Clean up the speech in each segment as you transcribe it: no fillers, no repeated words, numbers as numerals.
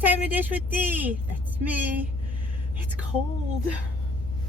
time of dish with D. That's me. It's cold.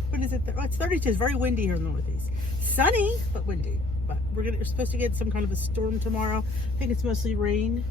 What is it? Oh, it's 32. It's very windy here in the Northeast. Sunny, but windy. But we're supposed to get some kind of a storm tomorrow. I think it's mostly rain.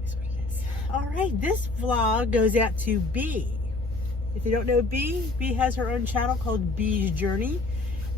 That's what it is. All right, this vlog goes out to B. If you don't know B has her own channel called B's Journey.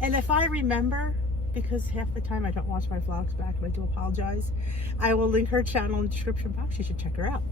And if I remember, because half the time I don't watch my vlogs back and I do apologize, I will link her channel in the description box. You should check her out.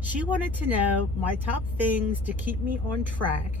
She wanted to know my top things to keep me on track,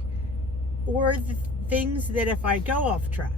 or the things that if I go off track.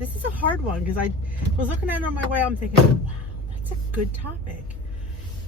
This is a hard one because I was looking at it on my way. I'm thinking, wow, that's a good topic.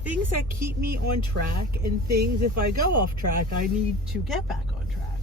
Things that keep me on track and things if I go off track, I need to get back on track.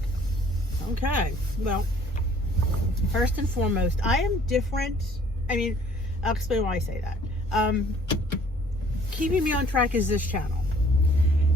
Okay, well, first and foremost, I am different. I mean, I'll explain why I say that. Keeping me on track is this channel.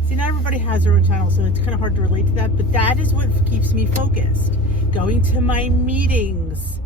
See, not everybody has their own channel, so it's kind of hard to relate to that, but that is what keeps me focused. Going to my meetings.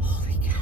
Holy cow.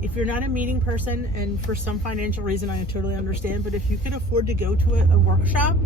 If you're not a meeting person, and for some financial reason, I totally understand, but if you can afford to go to a workshop,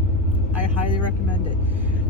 I highly recommend it.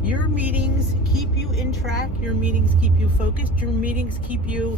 Your meetings keep you in track. Your meetings keep you focused. Your meetings keep you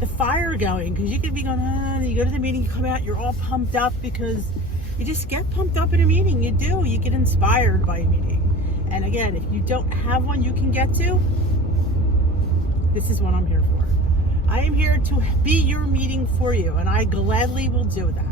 the fire going, because you could be going, you go to the meeting, you come out, you're all pumped up because you just get pumped up in a meeting. You do. You get inspired by a meeting. And again, if you don't have one you can get to, this is what I'm here for. I am here to be your meeting for you, and I gladly will do that.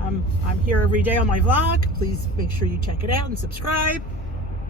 I'm here every day on my vlog. Please make sure you check it out and subscribe.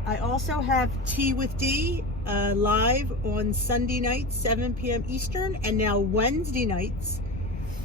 I also have Tea with D live on Sunday nights, 7 p.m. Eastern, and now Wednesday nights.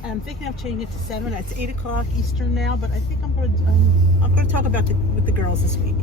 I'm thinking of changing it to 7. It's 8 o'clock Eastern now, but I think I'm going to talk about with the girls this week.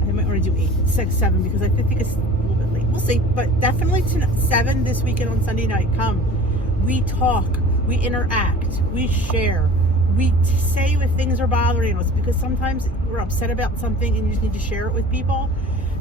I might want to do 8, 6, 7 because I think it's a little bit late. We'll see, but definitely 7 this weekend on Sunday night. Come, we talk, we interact, we share, we say if things are bothering us, because sometimes we're upset about something and you just need to share it with people.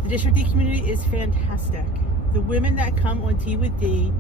The Dish with D community is fantastic. The women that come on Tea with D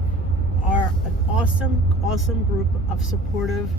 are an awesome group of supportive,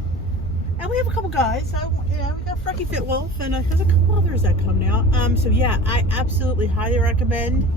and we have a couple guys. So we got Frecky Fitwolf, and there's a couple others that come now. So yeah, I absolutely highly recommend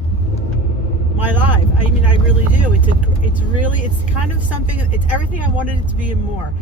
my live. I mean, I really do. It's kind of something. It's everything I wanted it to be and more,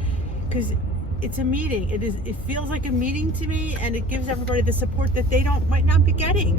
because it's a meeting. It feels like a meeting to me, and it gives everybody the support that they might not be getting.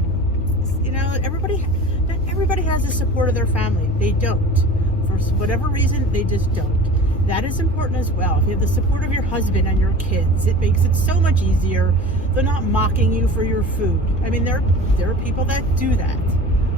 You know, not everybody has the support of their family. They don't. For whatever reason, they just don't. That is important as well. If you have the support of your husband and your kids, it makes it so much easier. They're not mocking you for your food. I mean, there are people that do that.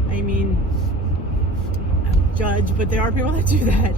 I mean, I don't judge, but there are people that do that.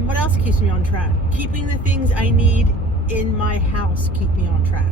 What else keeps me on track? Keeping the things I need in my house keep me on track.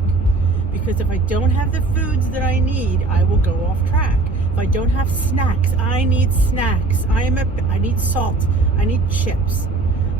Because if I don't have the foods that I need, I will go off track. If I don't have snacks, I need snacks. I need salt. I need chips.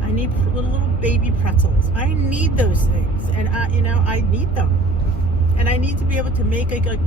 I need little baby pretzels. I need those things, and I need them. And I need to be able to make a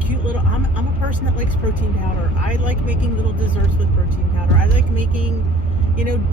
cute little. I'm a person that likes protein powder. I like making little desserts with protein powder. I like making,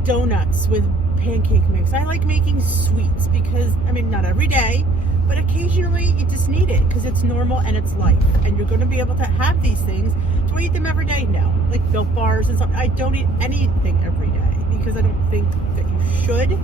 donuts with pancake mix. I like making sweets because not every day, but occasionally you just need it because it's normal and it's life, and you're going to be able to have these things. Do I eat them every day? No. Like Milk Bars and stuff. I don't eat anything every day because I don't think that you should.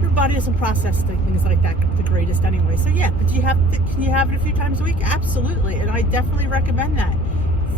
Your body doesn't process things like that the greatest anyway. So yeah, but can you have it a few times a week? Absolutely, and I definitely recommend that.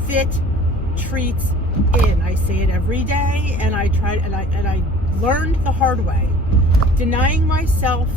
Fit treats in. I say it every day, and I tried, and I learned the hard way. Denying myself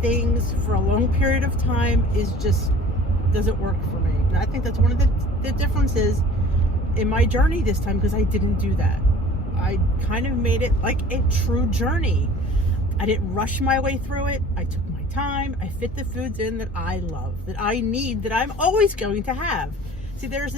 things for a long period of time doesn't work for me. And I think that's one of the differences in my journey this time, because I didn't do that. I kind of made it like a true journey. I didn't rush my way through it. I took my time. I fit the foods in that I love, that I need, that I'm always going to have. See, there's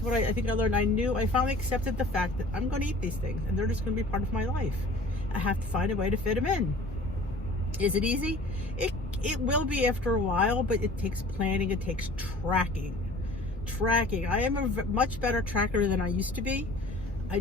what I think I learned. I finally accepted the fact that I'm going to eat these things, and they're just going to be part of my life. I have to find a way to fit them in. Is it easy? It will be after a while, but it takes planning. It takes tracking. I am a much better tracker than I used to be. I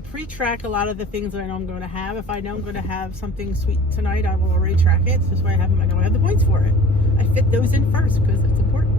pre-track a lot of the things that I know I'm going to have. If I know I'm going to have something sweet tonight, I will already track it. So that's why I know I have the points for it. I fit those in first because that's important.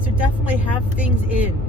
So definitely have things in.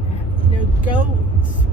Go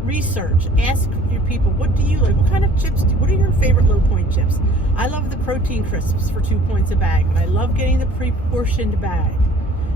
research, ask your people, what do you like? What kind of chips what are your favorite low point chips? I love the protein crisps for 2 points a bag, but I love getting the pre-portioned bag.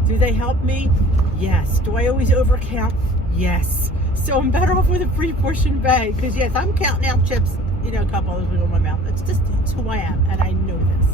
Do they help me? Yes. Do I always overcount? Yes. So I'm better off with a pre-portioned bag, because yes, I'm counting out chips, a couple of them in my mouth. It's who I am, and I know this.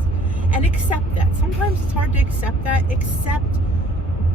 And accept that. Sometimes it's hard to accept that. Accept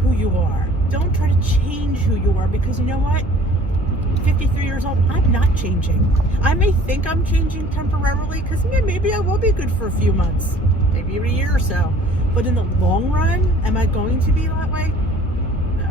who you are. Don't try to change who you are, because you know what? 53 years old, I'm not changing. I may think I'm changing temporarily, because maybe I will be good for a few months, maybe a year or so. But in the long run, am I going to be that way? No,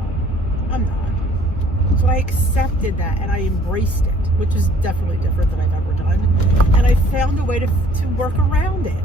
I'm not. So I accepted that and I embraced it, which is definitely different than I've ever done. And I found a way to work around it.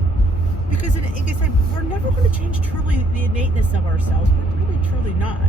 Because, like I said, we're never going to change truly the innateness of ourselves. We're really, truly not.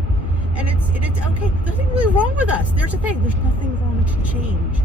And it's okay. There's nothing really wrong with us. There's the thing. There's nothing wrong to change.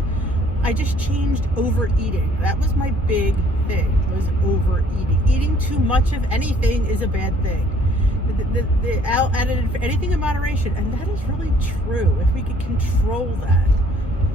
I just changed overeating. That was my big thing, was overeating. Eating too much of anything is a bad thing. Anything in moderation. And that is really true. If we could control that.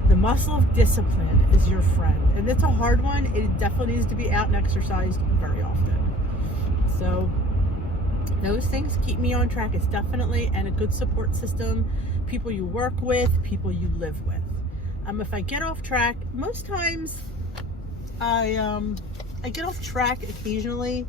The muscle of discipline is your friend. And it's a hard one. It definitely needs to be out and exercised very often. So those things keep me on track. It's definitely, and a good support system, people you work with, people you live with. If I get off track, most times I get off track occasionally,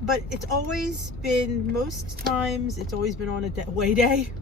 but it's always been, most times it's always been on a way day,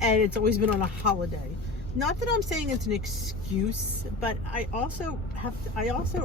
and it's always been on a holiday. Not that I'm saying it's an excuse, but I also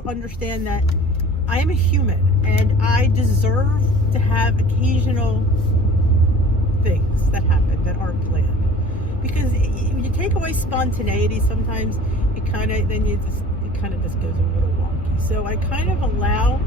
understand that I am a human and I deserve to have occasional things that happen that aren't planned. Because when you take away spontaneity, sometimes it kind of just goes a little wonky. So I kind of allow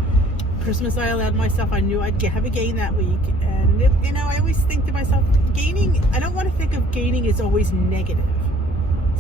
Christmas. I allowed myself. I knew I'd have a gain that week, and I always think to myself, gaining. I don't want to think of gaining as always negative.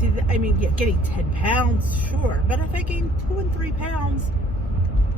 See, getting 10 pounds, sure, but if I gain 2 and 3 pounds,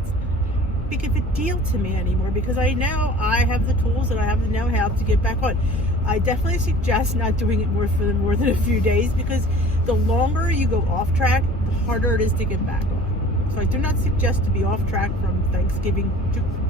it's not a big of a deal to me anymore, because I know I have the tools and I have the know-how to get back on. I definitely suggest not doing it more than a few days, because the longer you go off track, the harder it is to get back on. So I do not suggest to be off track from Thanksgiving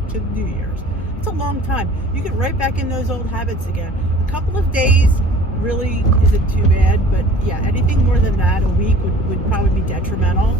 to New Year's. It's a long time. You get right back in those old habits again. A couple of days really isn't too bad, but yeah, anything more than that, a week would probably be detrimental,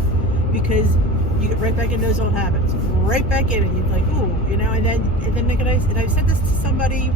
because you get right back in those old habits, right back in it. You're like, ooh, and then I said this to somebody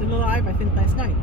in the live, I think last night.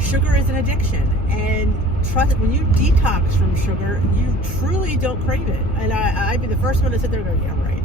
Sugar is an addiction, and trust it, when you detox from sugar, you truly don't crave it. And I'd be the first one to sit there and go, yeah, right.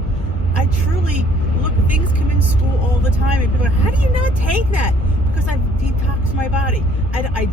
I truly look, things come in school all the time, and people are like, how do you not take that? Because I've detoxed my body.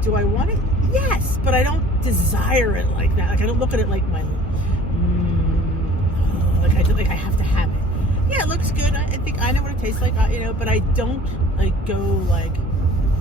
Do I want it? Yes, but I don't desire it like that. Like, I don't look at it like my, like I have to have it. Yeah, it looks good. I think I know what it tastes like, but I don't go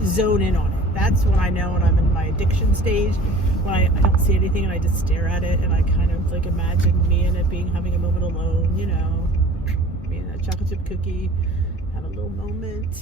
zone in on it. That's when I know when I'm in my addiction stage, when I don't see anything and I just stare at it and I kind of imagine me and it having a moment alone, me and that chocolate chip cookie, have a little moment.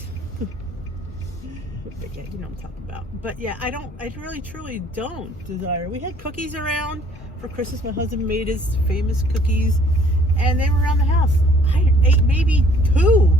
But yeah, you know what I'm talking about. But yeah, I really truly don't desire. We had cookies around for Christmas. My husband made his famous cookies and they were around the house. I ate maybe 2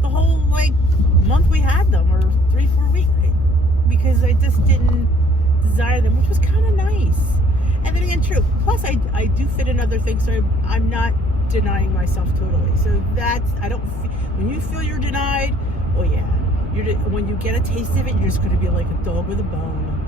the whole month we had them, or 3-4 weeks, because I just didn't desire them, which was kind of nice. And then again, true. Plus, I do fit in other things, so I'm not denying myself totally. So when you feel you're denied, oh yeah, when you get a taste of it, you're just going to be like a dog with a bone.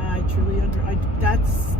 I truly that's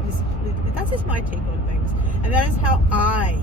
just my take on things, and that is how I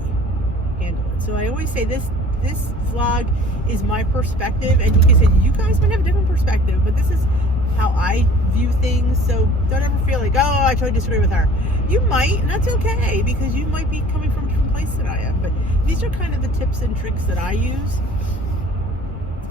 handle it. So I always say this vlog is my perspective, and you can say you guys might have a different perspective, but this is how I view things. So don't ever feel like, oh, I totally disagree with her. You might, and that's okay, because you might be coming from a different place than I am. But these are kind of the tips and tricks that I use.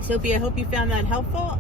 Sophie, I hope you found that helpful.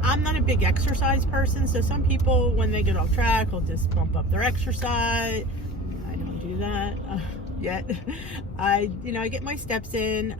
I'm not a big exercise person, so some people, when they get off track, will just bump up their exercise. I don't do that yet. I get my steps in.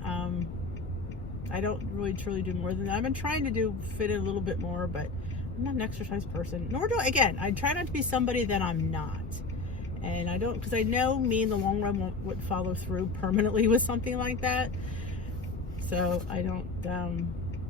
I don't really truly do more than that. I've been trying to fit in a little bit more, but I'm not an exercise person. Nor do I, again, I try not to be somebody that I'm not. And I don't, because I know me in the long run won't follow through permanently with something like that. So I don't,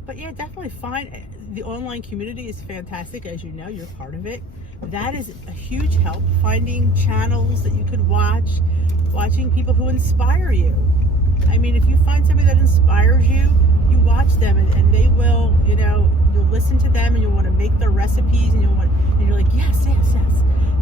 but yeah, definitely find, the online community is fantastic. As you know, you're part of it. That is a huge help. Finding channels that you could watch, watching people who inspire you. I mean, if you find somebody that inspires you, you watch them and they will, you know, you'll listen to them and you'll want to make their recipes and you're like, yes.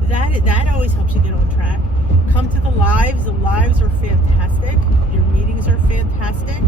That always helps you get on track. Come to the lives. The lives are fantastic. Your meetings are fantastic.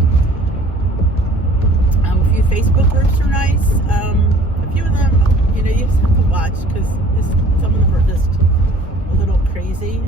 A few Facebook groups are nice. A few of them, you know, you just have to watch because some of them are just a little crazy.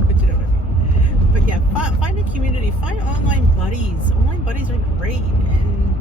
But you know what I mean. But yeah, find a community. Find online buddies. Online buddies are great, and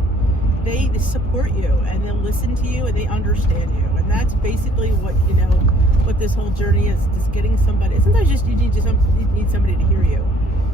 they support you, and they'll listen to you, and they understand you. And that's basically what, you know, what this whole journey is, just getting somebody. Sometimes you need somebody to hear you,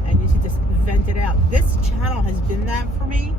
and you should just vent it out. This channel has been that for me.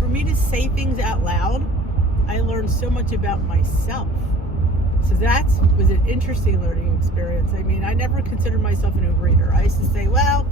For me to say things out loud, I learned so much about myself. So that was an interesting learning experience. I mean, I never considered myself an overeater. I used to say, well,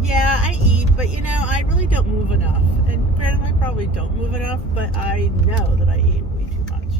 yeah, I eat, but you know, I really don't move enough. And granted, I probably don't move enough, but I know that I eat way too much.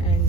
And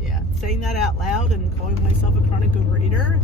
yeah, saying that out loud and calling myself a chronic overeater,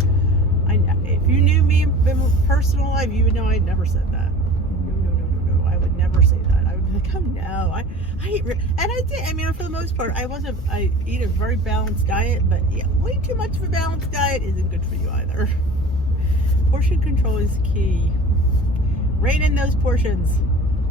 if you knew me in personal life, you would know I never said that. No, I would never say that. I would be like, oh no, I eat, and I did. I mean, for the most part, I eat a very balanced diet, but yeah, way too much of a balanced diet isn't good for you either. Portion control is key. Rein in those portions.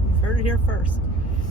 You've heard it here first.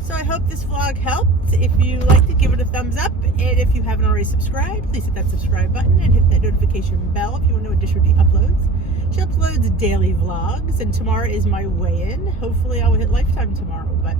So I hope this vlog helped. If you liked it, give it a thumbs up. And if you haven't already subscribed, please hit that subscribe button and hit that notification bell if you want to know additional uploads. She uploads daily vlogs, and tomorrow is my weigh-in. Hopefully I will hit Lifetime tomorrow, but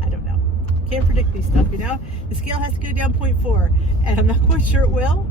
I don't know. Can't predict these stuff, you know? The scale has to go down 0.4, and I'm not quite sure it will.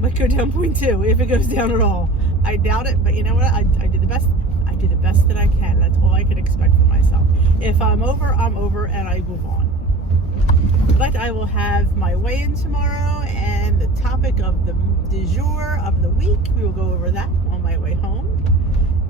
Might go down 0.2 if it goes down at all. I doubt it, but you know what? I do the best. I do the best that I can. That's all I can expect from myself. If I'm over, I'm over, and I move on. But I will have my weigh-in tomorrow, and the topic of the du jour of the week, we will go over that on my way home.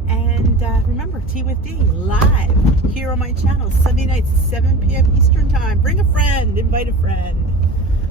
And remember, Tea with D, live here on my channel, Sunday nights, 7 p.m. Eastern Time. Bring a friend, invite a friend.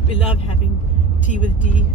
We love having Tea with D.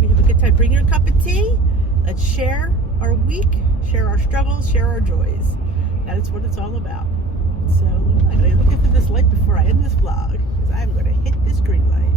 We have a good time. Bring your cup of tea. Let's share our week, share our struggles, share our joys. That is what it's all about. So I'm going to look at this light before I end this vlog, because I'm going to hit this green light.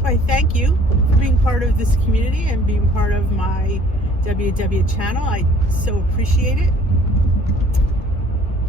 So I thank you for being part of this community and being part of my WW channel. I so appreciate it.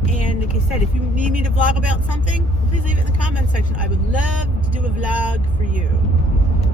And like I said, if you need me to vlog about something, please leave it in the comment section. I would love to do a vlog for you.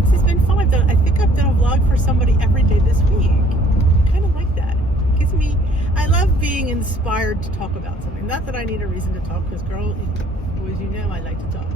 This has been fun. I think I've done a vlog for somebody every day this week. I kind of like that. It gives me, I love being inspired to talk about something. Not that I need a reason to talk, because boys, you know I like to talk.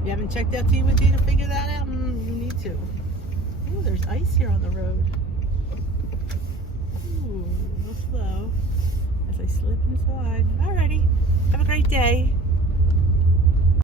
If you haven't checked out Tea with D to figure that out, you need to. Oh, there's ice here on the road. Ooh, a little slow as I slip inside. Alrighty, have a great day.